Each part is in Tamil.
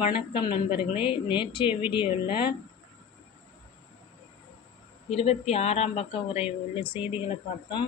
வணக்கம் நண்பர்களே. நேற்றைய வீடியோவில் 26ஆம் பக்க உரை உள்ள செய்திகளை பார்த்தோம்.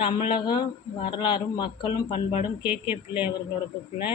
தமிழக வரலாறும் மக்களும் பண்பாடும் கே பிள்ளை அவர்களோட புக்கில்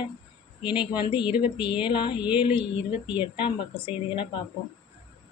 இன்றைக்கி 28ஆம் பக்க செய்திகளை பார்ப்போம்.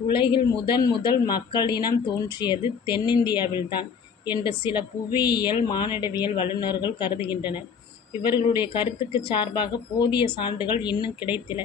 உலகில் முதல் மக்கள் இனம் தோன்றியது தென்னிந்தியாவில்தான் என்று சில புவியியல் மானிடவியல் வல்லுநர்கள் கருதுகின்றனர். இவர்களுடைய கருத்துக்கு சார்பாக போதிய சான்றுகள் இன்னும் கிடைத்தில.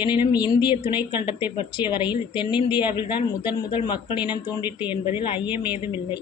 எனினும் இந்திய துணைக்கண்டத்தை பற்றிய வரையில் தென்னிந்தியாவில்தான் முதல் மக்கள் இனம் தோன்றிற்று என்பதில் ஐயம் ஏதுமில்லை.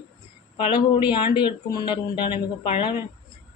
பல கோடி ஆண்டுகளுக்கு முன்னர் உண்டான மிக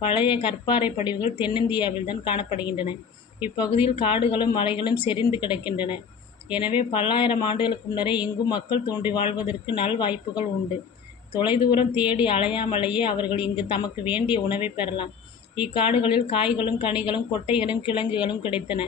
பழைய கற்பாறை படிவுகள் தென்னிந்தியாவில்தான் காணப்படுகின்றன. இப்பகுதியில் காடுகளும் மலைகளும் செறிந்து கிடக்கின்றன. எனவே பல்லாயிரம் ஆண்டுகளுக்கு முன்னரே இங்கும் மக்கள் தோன்றி வாழ்வதற்கு நல் வாய்ப்புகள் உண்டு. தொலைதூரம் தேடி அலையாமலேயே அவர்கள் இங்கு தமக்கு வேண்டிய உணவை பெறலாம். இக்காடுகளில் காய்களும் கனிகளும் கொட்டைகளும் கிழங்குகளும் கிடைத்தன.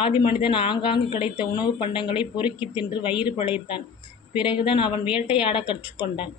ஆதி மனிதன் ஆங்காங்கு கிடைத்த உணவு பண்டங்களை பொறுக்கி தின்று வயிறு பிழைத்தான். பிறகுதான் அவன் வேட்டையாட கற்றுக்கொண்டான்.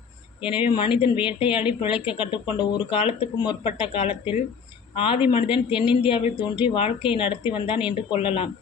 எனவே மனிதன் வேட்டையாடி பிழைக்க கற்றுக்கொண்ட ஒரு காலத்துக்கு முற்பட்ட காலத்தில் ஆதி மனிதன் தென்னிந்தியாவில் தோன்றி வாழ்க்கையை நடத்தி வந்தான் என்று கொள்ளலாம்.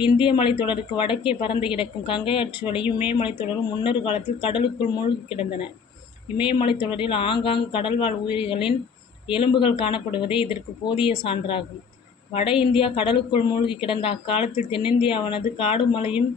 விந்திய மலைத்தொடருக்கு வடக்கே பறந்து கிடக்கும் கங்கை ஆற்று வழியும் இமயமலைத்தொடரும் முன்னொரு காலத்தில் கடலுக்குள் மூழ்கி கிடந்தன. இமயமலைத்தொடரில் ஆங்காங்கு கடல்வாழ் உயிரிகளின் எலும்புகள் காணப்படுவதே இதற்கு போதிய சான்றாகும். வட இந்தியா கடலுக்குள் மூழ்கி கிடந்த அக்காலத்தில் தென்னிந்தியாவானது காடு மலையும்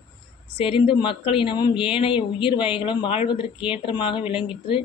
செறிந்து மக்கள் இனமும் ஏனைய உயிர் வகைகளும் வாழ்வதற்கு ஏற்றமாக விளங்கிற்று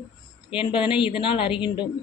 என்பதனை இதனால் அறிகின்றோம்.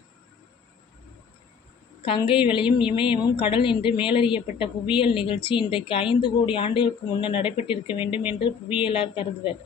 கங்கை வெளியும் இமயமும் கடல் என்று மேலறியப்பட்ட புவியியல் நிகழ்ச்சி இன்றைக்கு 5 கோடி ஆண்டுகளுக்கு முன்னர் நடைபெற்றிருக்க வேண்டும் என்று புவியியலார் கருதுவர்.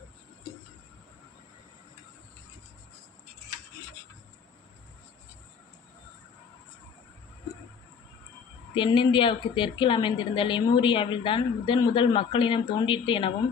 தென்னிந்தியாவுக்கு தெற்கில் அமைந்திருந்த லெமூரியாவில்தான் முதல் மக்களினம் தோன்றிற்று எனவும்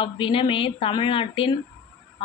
அவ்வினமே தமிழ்நாட்டின்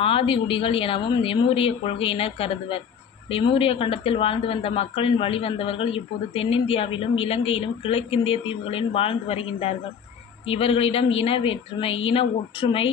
ஆதிகுடிகள் எனவும் லெமூரிய கொள்கையினர் கருதுவர். லெமூரிய கண்டத்தில் வாழ்ந்து வந்த மக்களின் வழிவந்தவர்கள் இப்போது தென்னிந்தியாவிலும் இலங்கையிலும் கிழக்கிந்திய தீவுகளிலும் வாழ்ந்து வருகின்றார்கள். இவர்களிடம் இன ஒற்றுமை,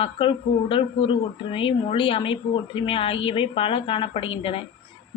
மக்கள் உடல்கூறு ஒற்றுமை, மொழி அமைப்பு ஒற்றுமை ஆகியவை பல காணப்படுகின்றன.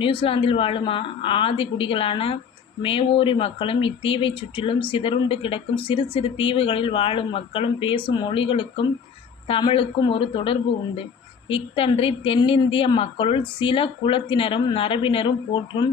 நியூசிலாந்தில் வாழும் ஆதிகுடிகளான மேவோரி மக்களும் இத்தீவை சுற்றிலும் சிதறுண்டு கிடக்கும் சிறு சிறு தீவுகளில் வாழும் மக்களும் பேசும் மொழிகளுக்கும் தமிழுக்கும் ஒரு தொடர்பு உண்டு. இத்தன்றி தென்னிந்திய மக்களுள் சில குலத்தினரும் நரபினரும் போற்றும்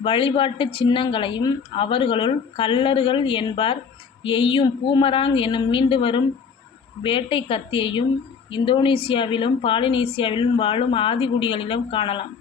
வழிபாட்டு சின்னங்களையும் அவர்களுள் கள்ளர்கள் என்பார் எய்யும் பூமராங் என்னும் மீண்டு வரும் வேட்டை கத்தியையும் இந்தோனேசியாவிலும் பாலினீசியாவிலும் வாழும் ஆதிகுடிகளிலும் காணலாம்.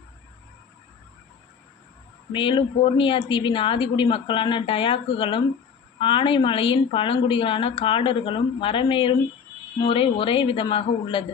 மேலும் போர்னியா தீவின் ஆதிகுடி மக்களான டயாக்குகளும் ஆனைமலையின் பழங்குடிகளான காடர்களும் மரமேறும் முறை ஒரே விதமாக உள்ளது.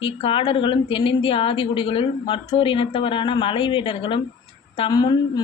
இக்காடர்களும் தென்னிந்திய ஆதிகுடிகளுள் மற்றோர் இனத்தவரான மலைவேடர்களும்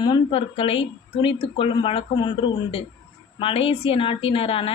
முன்பற்களை துணித்து கொள்ளும் வழக்கம் ஒன்று உண்டு. மலேசிய நாட்டினரான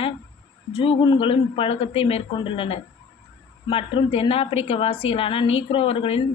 ஜூகுன்களும் இப்பழக்கத்தை மேற்கொண்டுள்ளனர். மற்றும் தென்னாப்பிரிக்க வாசிகளான நீக்ரோவர்களின்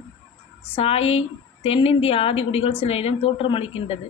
சாயை தென்னிந்திய ஆதிகுடிகள் சிலரிடம் தோற்றமளிக்கின்றது.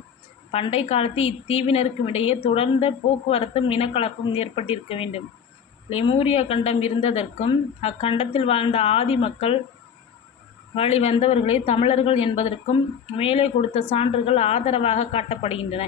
பண்டை காலத்தில் இத்தீவினருக்கும் இடையே தொடர்ந்த போக்குவரத்தும் இனக்கலப்பும் ஏற்பட்டிருக்க வேண்டும். லெமூரிய கண்டம் இருந்ததற்கும் அக்கண்டத்தில் வாழ்ந்த ஆதி மக்கள் வழி வந்தவர்களே தமிழர்கள் என்பதற்கும் மேலே கொடுத்த சான்றுகள் ஆதரவாக காட்டப்படுகின்றன.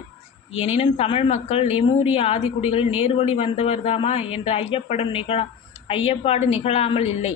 எனினும் தமிழ் மக்கள் லெமூரிய ஆதிகுடிகளில் நேர்வழி வந்தவர்தாமா என்ற ஐயப்பாடு நிகழாமல் இல்லை.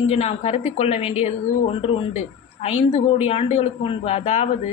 இங்கு நாம் கருத்து கொள்ள வேண்டியது ஒன்று உண்டு. 5 கோடி ஆண்டுகளுக்கு முன்பு, அதாவது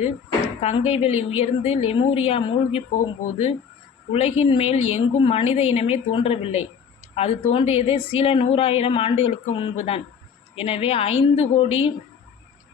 கங்கை வெளி உயர்ந்து லெமூரியா மூழ்கி போகும்போது உலகின் மேல் எங்கும் மனித இனமே தோன்றவில்லை. அது தோன்றியதே சில 100,000 ஆண்டுகளுக்கு முன்புதான். எனவே 5 கோடி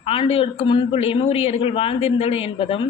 ஆண்டுகளுக்கு முன்பு லெமூரியர்கள் வாழ்ந்திருந்தனர் என்பதும்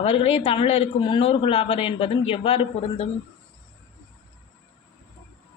அவர்களே தமிழருக்கு முன்னோர்கள் ஆவர் என்பதும் எவ்வாறு பொருந்தும்?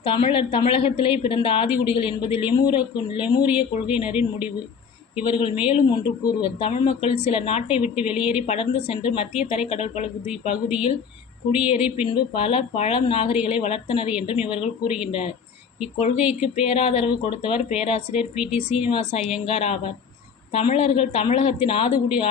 தமிழர் தமிழகத்திலே பிறந்த ஆதிகுடிகள் என்பது லெமூரிய கொள்கையினரின் முடிவு. இவர்கள் மேலும் ஒன்று கூறுவர். தமிழ் மக்கள் சிலர் நாட்டை விட்டு வெளியேறி படர்ந்து சென்று மத்திய தரைக்கடல் பகுதியில் குடியேறி பின்பு பல பழம் நாகரிகளை வளர்த்தனர் என்றும் இவர்கள் கூறுகின்றனர். இக்கொள்கைக்கு பேராதரவு கொடுத்தவர் பேராசிரியர் PT சீனிவாச ஐயங்கார் ஆவார். தமிழர்கள் தமிழகத்தின்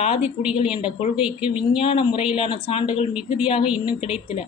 ஆதிகுடிகள் என்ற கொள்கைக்கு விஞ்ஞான முறையிலான சான்றுகள் மிகுதியாக இன்னும் கிடைத்தில.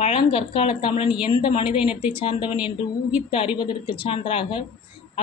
பழங்கற்கால தமிழன் எந்த மனித இனத்தை சார்ந்தவன் என்று ஊகித்து அறிவதற்கு சான்றாக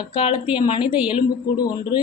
அக்காலத்திய மனித எலும்புக்கூடு ஒன்று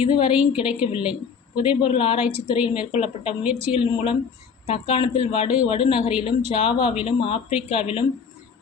இதுவரையும் கிடைக்கவில்லை. புதைபொருள் ஆராய்ச்சி துறையில் மேற்கொள்ளப்பட்ட முயற்சிகளின் மூலம் தக்காணத்தில் வடுநகரிலும் ஜாவாவிலும் ஆப்பிரிக்காவிலும்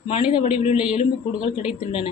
மனித வடிவிலுள்ள எலும்புக்கூடுகள் கிடைத்துள்ளன.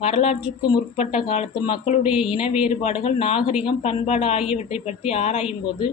வரலாற்றுக்கு முற்பட்ட காலத்து மக்களுடைய இன வேறுபாடுகள், நாகரிகம், பண்பாடு ஆகியவற்றை பற்றி ஆராயும்போது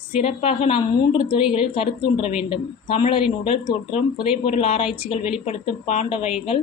சிறப்பாக நாம் 3 துறைகளில் கருத்தூன்ற வேண்டும். தமிழரின் உடல் தோற்றம், புதைபொருள் ஆராய்ச்சிகள் வெளிப்படுத்தும் பாண்ட வகைகள்,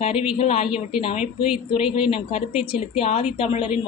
கருவிகள் ஆகியவற்றின் அமைப்பு. இத்துறைகளில் நம் கருத்தை செலுத்தி ஆதித்தமிழரின்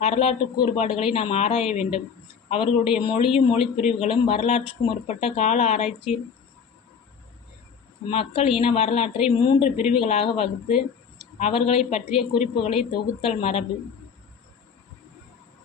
வரலாற்று கூறுபாடுகளை நாம் ஆராய வேண்டும். அவர்களுடைய மொழியும் மொழிப்பிரிவுகளும் வரலாற்றுக்கு முற்பட்ட கால ஆராய்ச்சியில் மக்கள் இன வரலாற்றை 3 பிரிவுகளாக வகுத்து அவர்களை பற்றிய குறிப்புகளை தொகுத்தல் மரபு.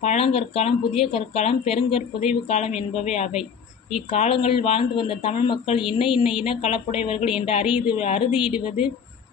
பழங்கற்காலம், புதிய கற்காலம், பெருங்கற்புதைவு காலம் என்பவை அவை. இக்காலங்களில் வாழ்ந்து வந்த தமிழ் மக்கள் இன்ன இன கலப்புடையவர்கள் என்று அறுதியிடுவது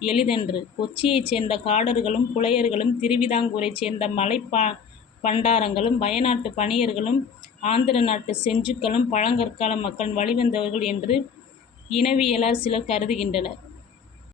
எளிதன்று. கொச்சியைச் சேர்ந்த காடர்களும் புலையர்களும், திருவிதாங்கூரைச் சேர்ந்த மலை பண்டாரங்களும், வயநாட்டு பணியர்களும், ஆந்திர நாட்டு செஞ்சுக்களும் பழங்கற்கால மக்களின் வழிவந்தவர்கள் என்று இனவியலார் சிலர் கருதுகின்றனர்.